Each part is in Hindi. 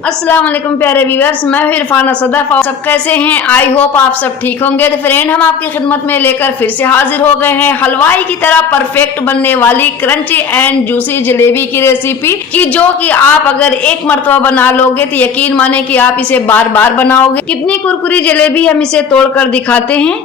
अस्सलाम वालेकुम प्यारे व्यूअर्स, मैं हूं इरफाना सदफ। और सब कैसे हैं? आई होप आप सब ठीक होंगे। तो फ्रेंड, हम आपकी खिदमत में लेकर फिर से हाजिर हो गए हैं हलवाई की तरह परफेक्ट बनने वाली क्रंची एंड जूसी जलेबी की रेसिपी की, जो कि आप अगर एक मरतबा बना लोगे तो यकीन माने कि आप इसे बार बार बनाओगे। कितनी कुरकुरी जलेबी हम इसे तोड़कर दिखाते हैं।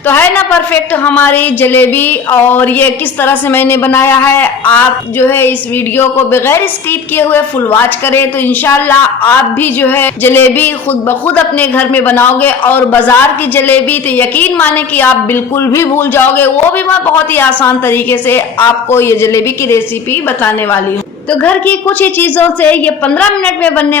तो है ना परफेक्ट हमारी जलेबी, और ये किस तरह से मैंने बनाया है। आप जो है इस वीडियो को बगैर स्किप किए हुए फुल वॉच करें तो इंशाल्लाह आप भी जो है जलेबी खुद ब खुद अपने घर में बनाओगे। और बाजार की जलेबी तो यकीन माने कि आप बिल्कुल भी भूल जाओगे। वो भी मैं बहुत ही आसान तरीके से आपको ये जलेबी की रेसिपी बताने वाली हूँ। तो घर की कुछ ही चीजों से ये 15 मिनट में बनने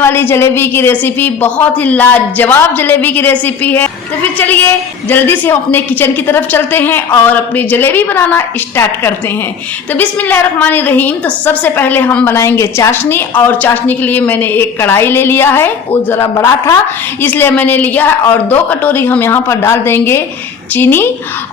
वाली जलेबी की रेसिपी बहुत ही लाजवाब जलेबी की रेसिपी है। तो फिर चलिए जल्दी से हम अपने किचन की तरफ चलते हैं और अपनी जलेबी बनाना स्टार्ट करते हैं। तो बिस्मिल्लाहिर्रहमानिर्रहीम। तो सबसे पहले हम बनाएंगे चाशनी, और चाशनी के लिए मैंने एक कढ़ाई ले लिया है। वो जरा बड़ा था इसलिए मैंने लिया है, और 2 कटोरी हम यहाँ पर डाल देंगे चीनी।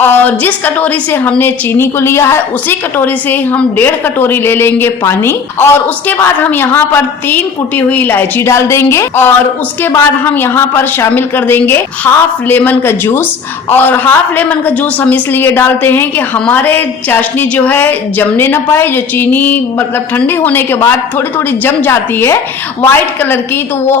और जिस कटोरी से हमने चीनी को लिया है उसी कटोरी से हम 1.5 कटोरी ले लेंगे पानी। और उसके बाद हम यहाँ पर 3 कुटी हुई इलायची डाल देंगे, और उसके बाद हम यहाँ पर शामिल कर देंगे हाफ लेमन का जूस। और हाफ लेमन का जूस हम इसलिए डालते हैं कि हमारे चाशनी जो है जमने ना पाए। जो चीनी मतलब ठंडी होने के बाद थोड़ी थोड़ी जम जाती है व्हाइट कलर की, तो वो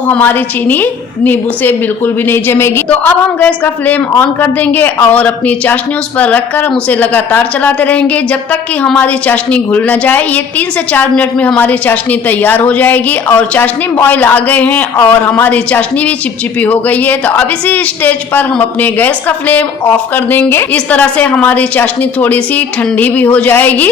हमारी चीनी नींबू से बिल्कुल भी नहीं जमेगी। तो अब हम गैस का फ्लेम ऑन कर देंगे और अपनी चाशनी उस पर रखकर हम उसे लगातार चलाते रहेंगे जब तक कि हमारी चाशनी घुल न जाए। ये 3 से 4 मिनट में हमारी चाशनी तैयार हो जाएगी। और चाशनी बॉईल आ गए हैं और हमारी चाशनी भी चिपचिपी हो गई है। तो अब इसी स्टेज पर हम अपने गैस का फ्लेम ऑफ कर देंगे। इस तरह से हमारी चाशनी थोड़ी सी ठंडी भी हो जाएगी।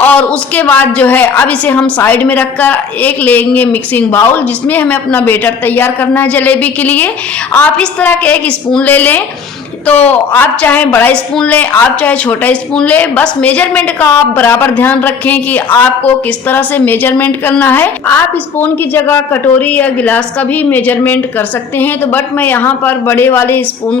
और उसके बाद जो है अब इसे हम साइड में रखकर एक लेंगे मिक्सिंग बाउल, जिसमें हमें अपना बैटर तैयार करना है जलेबी के लिए। आप इस तरह के एक स्पून ले लें, तो आप चाहे बड़ा स्पून लें, आप चाहे छोटा स्पून लें। बस मेजरमेंट का आप बराबर ध्यान रखें कि आपको किस तरह से मेजरमेंट करना है। आप स्पून की जगह कटोरी या गिलास का भी मेजरमेंट कर सकते हैं। तो बट मैं यहाँ पर बड़े वाले स्पून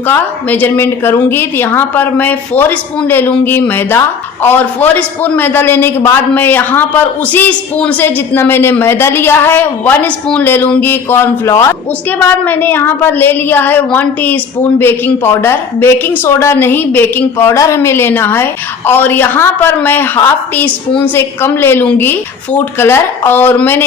का मेजरमेंट करूंगी। तो यहाँ पर मैं 4 स्पून ले लूंगी मैदा, और 4 स्पून मैदा लेने के बाद मैं यहाँ पर उसी स्पून से जितना मैंने मैदा लिया है 1 स्पून ले लूंगी कॉर्नफ्लोर। उसके बाद मैंने यहाँ पर ले लिया है 1 teaspoon baking powder. Baking soda नहीं, बेकिंग पाउडर हमें लेना है। और यहाँ पर मैं ½ टीस्पून से कम ले लूंगी फूड कलर। और मैंने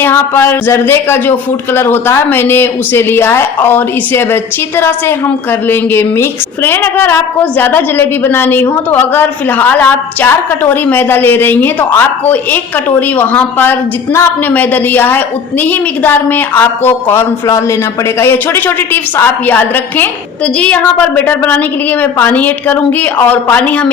यहाँ पर जर्दे का जो फूड कलर होता है मैंने उसे लिया है, और इसे अब अच्छी तरह से हम कर लेंगे मिक्स। फ्रेंड, अगर आपको ज्यादा जलेबी बनानी हो तो अगर फिलहाल आप 4 कटोरी मैदा ले रही हैं तो आपको 1 कटोरी वहां पर जितना आपने मैदा लिया है उतनी ही मिकदार में आपको कॉर्नफ्लोर लेना पड़ेगा। ये छोटी छोटी टिप्स आप याद रखें। तो जी यहाँ पर बैटर बनाने के लिए मैं पानी ऐड करूंगी, और पानी हम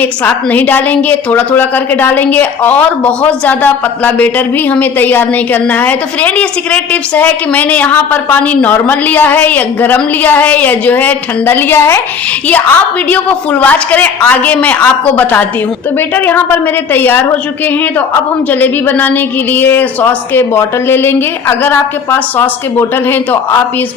एक साथ नहीं डालेंगे, थोड़ा थोड़ा करके डालेंगे। और बहुत ज्यादा पतला बैटर भी हमें तैयार नहीं करना है। तो फ्रेंड, ये सीक्रेट टिप्स है कि मैंने यहाँ पर पानी नॉर्मल लिया है या गर्म लिया है या जो है ठंडा लिया है। ये आप वीडियो को फुल वॉच करें, आगे मैं आपको बताती हूँ। तो बैटर यहाँ पर मेरे तैयार हो चुके हैं। तो अब हम जलेबी बनाने के लिए सॉस के बोतल ले लेंगे। अगर आपके पास सॉस के बोतल हैं तो आप इस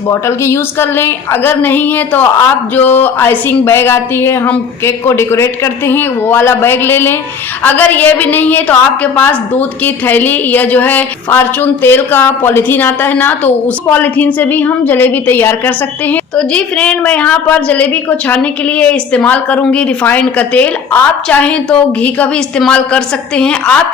बोतल की यूज कर लें। अगर नहीं है तो आप जो आइसिंग बैग आती है, हम केक को डेकोरेट करते हैं, वो वाला बैग ले लें। अगर ये भी नहीं है तो आपके पास दूध की थैली या जो है फॉर्चून तेल का पॉलिथीन आता है ना, तो उस पॉलिथीन से भी हम जलेबी तैयार कर सकते हैं। तो जी फ्रेंड, मैं यहाँ पर जलेबी को छानने के लिए इस्तेमाल करूंगी रिफाइंड का तेल। आप चाहें तो घी का भी इस्तेमाल कर सकते हैं, आप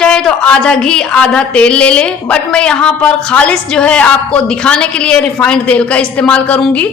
चाहें तो आधा घी आधा तेल ले लें। बट मैं यहाँ पर खालिस जो है आपको दिखाने के लिए रिफाइंड तेल का इस्तेमाल करूंगी।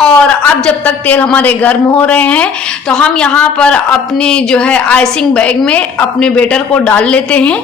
और अब जब तक तेल हमारे गर्म हो रहे हैं तो हम यहाँ पर अपनी जो है आइसिंग बैग में अपने बैटर को डाल लेते हैं।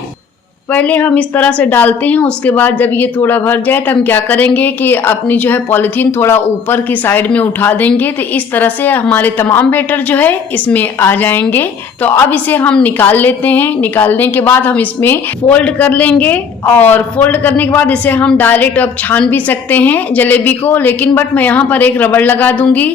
पहले हम इस तरह से डालते हैं, उसके बाद जब ये थोड़ा भर जाए तो हम क्या करेंगे कि अपनी जो है पॉलिथीन थोड़ा ऊपर की साइड में उठा देंगे। तो इस तरह से हमारे तमाम बैटर जो है इसमें आ जाएंगे। तो अब इसे हम निकाल लेते हैं। निकालने के बाद हम इसमें फोल्ड कर लेंगे, और फोल्ड करने के बाद इसे हम डायरेक्ट अब छान भी सकते हैं जलेबी को। लेकिन बट मैं यहाँ पर एक रबड़ लगा दूंगी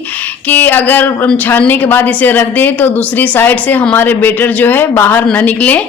कि अगर हम छानने के बाद इसे रख दें तो दूसरी साइड से हमारे बैटर जो है बाहर न निकले।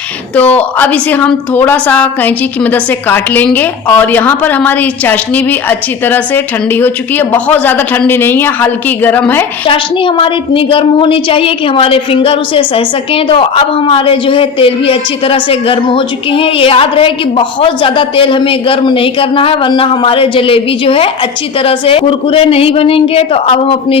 तो अब इसे हम थोड़ा सा कैंची की मदद से काट लेंगे। और यहाँ पर हमारी चाशनी भी अच्छी तरह से ठंडी हो चुकी है, बहुत ज्यादा ठंडी नहीं है, हल्की गर्म है। चाशनी हमारी इतनी गर्म होनी चाहिए कि हमारे फिंगर उसे सह सकें। तो अब हमारे जो है तेल भी अच्छी तरह से गर्म हो चुके हैं। ये याद रहे कि बहुत ज्यादा तेल हमें गर्म नहीं करना है, वरना हमारे जलेबी जो है अच्छी तरह से कुरकुरे नहीं बनेंगे। तो अब हम अपनी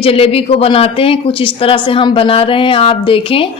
जलेबी को बनाते हैं। कुछ इस तरह से हम बना रहे हैं, आप देखें।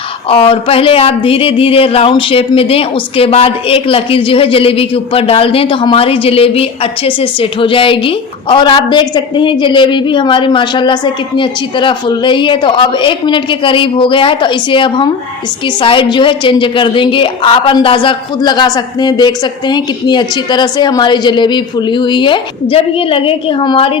और पहले आप धीरे धीरे राउंड शेप में दें, उसके बाद एक लकीर जो है जलेबी के ऊपर डाल दें, तो हमारी जलेबी अच्छे से सेट हो जाएगी। और आप देख सकते हैं जलेबी भी हमारी माशाल्लाह से कितनी अच्छी तरह फूल रही है। तो अब 1 मिनट के करीब हो गया है, तो इसे अब हम इसकी साइड जो है चेंज कर देंगे। आप अंदाज़ा खुद लगा सकते हैं, देख सकते हैं कितनी अच्छी तरह से हमारी जलेबी फूली हुई है। जब ये लगे कि हमारी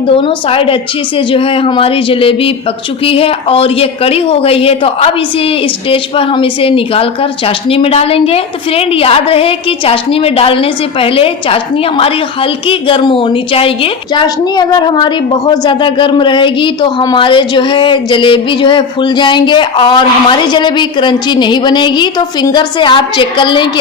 दोनों साइड अच्छी से जो है हमारी जलेबी पक चुकी है और ये कड़ी हो गई है, तो अब इसे स्टेज पर हम इसे निकाल कर चाशनी में डालेंगे। तो फ्रेंड याद रहे कि चाशनी में डालने से पहले चाशनी हमारी हल्की गर्म होनी चाहिए। चाशनी अगर हमारी बहुत ज्यादा गर्म रहेगी तो हमारे जो है जलेबी जो है फूल जाएंगे और हमारी जलेबी क्रंची नहीं बनेगी। तो फिंगर से आप चेक कर लें कि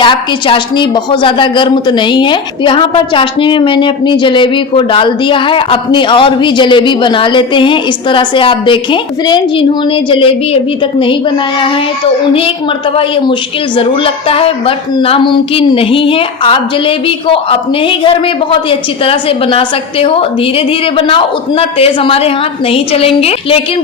आपकी चाशनी बहुत ज्यादा गर्म तो नहीं है। तो यहाँ पर चाशनी में मैंने अपनी जलेबी को डाल दिया है। अपनी और भी जलेबी बना लेते हैं, इस तरह से आप देखें। फ्रेंड जिन्होंने जलेबी अभी तक नहीं बनाया है तो उन्हें एक मर्तबा ये मुश्किल जरूर लगता है, बट नामुमकिन नहीं है। आप जलेबी को अपने ही घर में बहुत ही अच्छी तरह से बना सकते हो। धीरे धीरे बनाओ, उतना तेज हमारे हाथ नहीं चलेंगे, लेकिन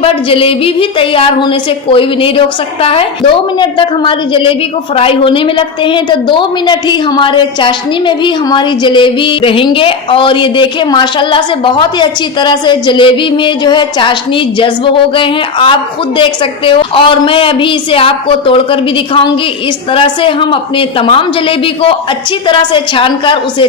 बट जलेबी भी तैयार होने से कोई भी नहीं रोक सकता है। 2 मिनट तक हमारी जलेबी को फ्राई होने में लगते हैं, तो 2 मिनट ही हमारे चाशनी में भी हमारी जलेबी रहेंगे। और ये देखें माशाल्लाह से बहुत ही अच्छी तरह से जलेबी में जो है चाशनी जज्ब हो गए हैं, आप खुद देख सकते हो। और मैं अभी इसे आपको तोड़कर भी दिखाऊंगी। इस तरह से हम अपने तमाम जलेबी को अच्छी तरह से छानकर उसे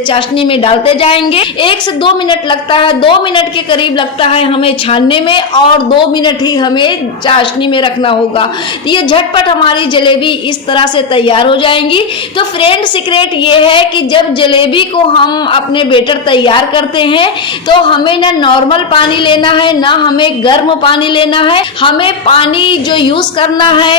चाशनी में डालते जाएंगे। 1 से 2 मिनट लगता है, 2 मिनट के करीब लगता है हमें छानने में, और 2 मिनट ही हमें चाशनी में रखना होगा। तो ये झटपट हमारी जलेबी इस तरह से तैयार हो जाएंगी। तो फ्रेंड सीक्रेट ये है कि जब जलेबी को हम अपने बेटर तैयार करते हैं तो हमें ना नॉर्मल पानी लेना है, ना हमें गर्म पानी लेना है। हमें पानी जो यूज करना है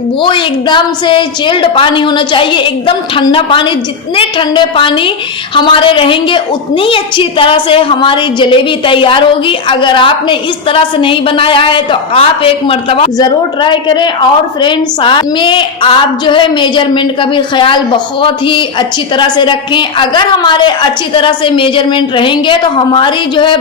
वो एकदम से चिल्ड पानी होना चाहिए, एकदम ठंडा पानी। जितने ठंडे पानी हमारे रहेंगे उतनी अच्छी तरह से हमारी जलेबी तैयार होगी। अगर आपने इस तरह से नहीं बनाया है तो आप एक मर्तबा जरूर ट्राई करें। और फ्रेंड साथ में आप जो है मेजरमेंट का भी ख्याल बहुत ही अच्छी तरह से रखें। अगर हमारे अच्छी तरह से मेजरमेंट रहेंगे तो हमारी जो है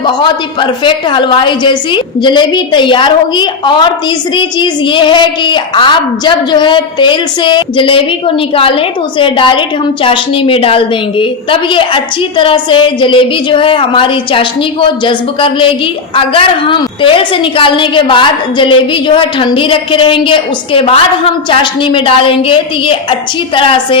बहुत ही परफेक्ट हलवाई जैसी जलेबी तैयार होगी। और तीसरी चीज ये है कि आप जब जो है तेल से जलेबी को निकालें तो उसे डायरेक्ट हम चाशनी में डाल देंगे, तब ये अच्छी तरह से जलेबी जो है हमारी चाशनी को जज्ब कर लेगी। अगर हम तेल से निकालने के बाद जलेबी जो है ठंडी रखे रहेंगे, उसके बाद हम चाशनी में डालेंगे, तो ये अच्छी तरह से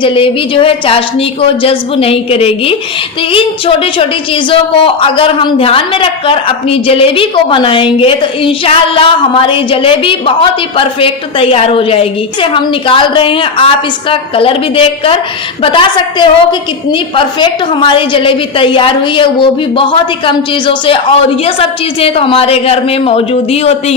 जलेबी जो है चाशनी को जज्ब नहीं करेगी। तो इन छोटी छोटी चीजों को अगर हम ध्यान में रखकर अपनी जलेबी को बनाएंगे तो इंशाअल्लाह हमारी जलेबी बहुत ही परफेक्ट तैयार हो जाएगी। इसे हम निकाल रहे हैं, आप इसका कलर भी देखकर बता सकते हो कि कितनी परफेक्ट हमारी जलेबी तैयार हुई है, वो भी बहुत ही कम चीजों से। और ये सब चीजें तो हमारे घर में मौजूद ही होती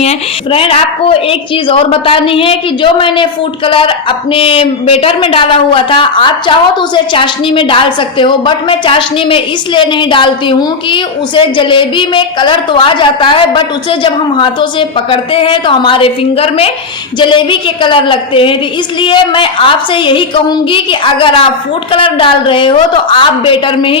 हैं। फ्रेंड आपको एक चीज और बतानी है कि जो मैंने फूड कलर अपने बेटर में डाला हुआ था, आप चाहो तो उसे चाशनी में डाल सकते हो, बट मैं चाशनी में इसलिए नहीं डालती हूँ कि उसे जलेबी में कलर तो आ जाता है, बट उसे जब हम हाथों से पकड़ते हैं तो हमारे फिंगर में जलेबी के कलर लगते हैं। तो इसलिए मैं आपसे यही कहूंगी कि अगर आप फूड कलर डाल रहे हो तो आप बेटर में ही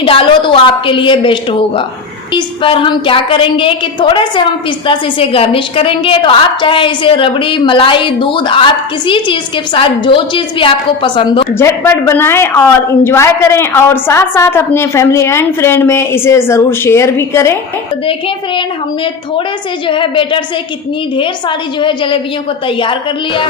डालो, तो आपके लिए बेस्ट होगा। इस पर हम क्या करेंगे कि थोड़े से हम पिस्ता से इसे गार्निश करेंगे। तो आप चाहे इसे रबड़ी, मलाई, दूध, आप किसी चीज के साथ जो चीज भी आपको पसंद हो झटपट बनाएं और इंजॉय करें, और साथ साथ अपने फैमिली एंड फ्रेंड में इसे जरूर शेयर भी करें। तो देखें फ्रेंड हमने थोड़े से जो है बेटर से कितनी ढेर सारी जो है जलेबियों को तैयार कर लिया।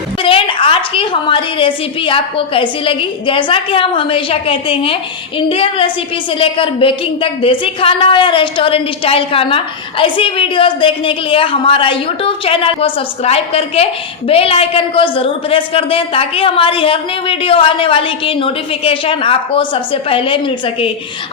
फ्रेंड आज की हमारी रेसिपी आपको कैसी लगी? जैसा कि हम हमेशा कहते हैं, इंडियन रेसिपी से लेकर बेकिंग तक, देसी खाना हो या रेस्टोरेंट स्टाइल खाना, ऐसी वीडियोस देखने के लिए हमारा यूट्यूब चैनल को सब्सक्राइब करके बेल आइकन को जरूर प्रेस कर दें, ताकि हमारी हर न्यू वीडियो आने वाली की नोटिफिकेशन आपको सबसे पहले मिल सके।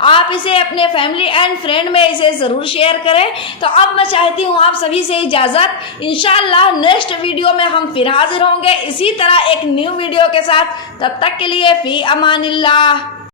आप इसे अपने फैमिली एंड फ्रेंड में इसे जरूर शेयर करें। तो अब मैं चाहती हूँ आप सभी से इजाजत। इंशाल्लाह नेक्स्ट वीडियो में हम फिर हाजिर होंगे इसी तरह एक न्यू वीडियो के साथ। तब तक के लिए फी अमानिल्लाह।